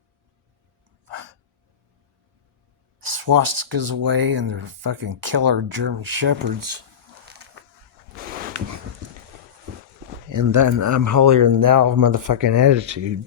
swastikas away and their fucking killer German shepherds. And then I'm holier than thou motherfucking attitude.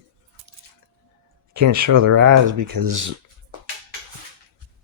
Can't show their eyes because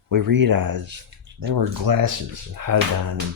we read eyes. They wear glasses and hide behind them.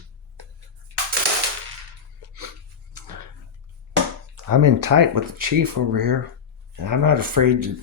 I'm in tight with the chief over here, and I'm not afraid to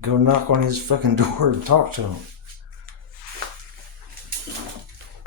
go knock on his fucking door and talk to him.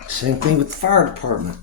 Same thing with the fire department.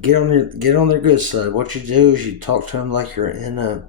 Get on their good side. What you do is you talk to them like you're in a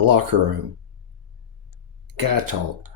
locker room. Guy talk.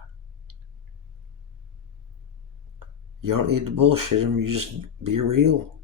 You don't need to bullshit them. You just be real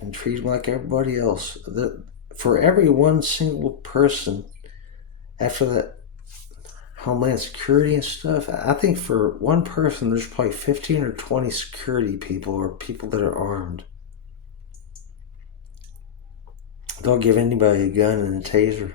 and treat them like everybody else. For every one single person, after that Homeland Security and stuff, I think for one person, there's probably 15 or 20 security people or people that are armed. Don't give anybody a gun and a taser.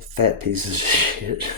Fat pieces of shit.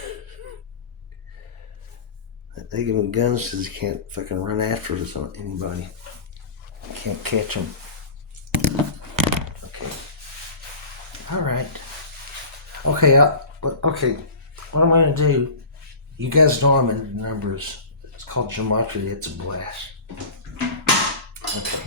They give them guns because they can't fucking run after anybody. Can't catch them. Okay. Alright. Okay, okay. What I'm going to do, you guys know I'm into numbers. It's called gematria. It's a blast. Okay.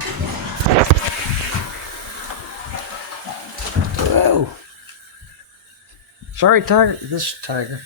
Whoa. Sorry, Tiger. This is Tiger.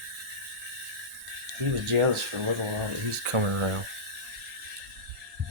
He was jealous for a little while, but he's coming around.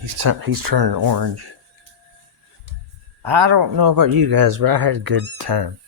He's turning orange. I don't know about you guys, but I had a good time.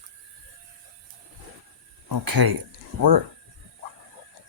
Okay,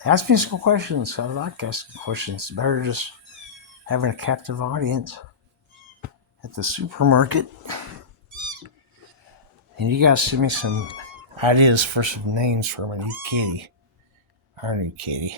ask me some questions. I like asking questions. It's better just having a captive audience at the supermarket. And you guys send me some ideas for some names for my new kitty. Our new kitty.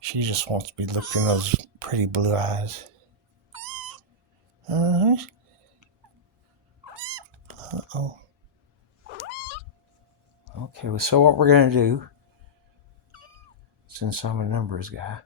She just wants to be looked in those pretty blue eyes. Uh-huh. Uh-oh. Okay, well, so what we're going to do, since I'm a numbers guy,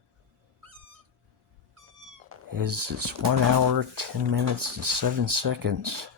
is it's 1 hour, 10 minutes, and 7 seconds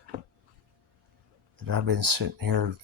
that I've been sitting here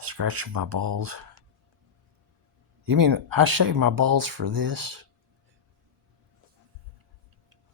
scratching my balls. You mean I shaved my balls for this?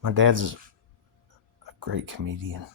My dad's a great comedian.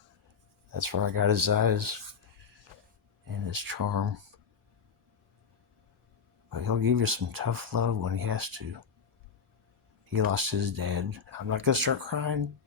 That's where I got his eyes and his charm. But he'll give you some tough love when he has to. He lost his dad. I'm not going to start crying.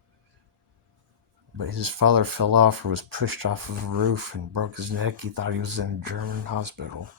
But his father fell off or was pushed off of a roof and broke his neck. He thought he was in a German hospital.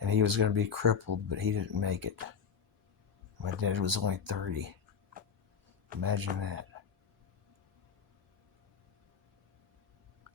And he was going to be crippled, but he didn't make it. My dad was only 30. Imagine that.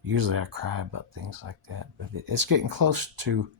Usually I cry about things like that, but it's getting close to,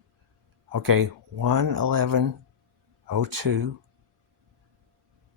okay, 1:11:02.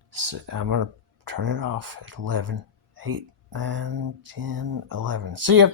So I'm going to turn it off at 11, 8, 9, 10, 11. See ya.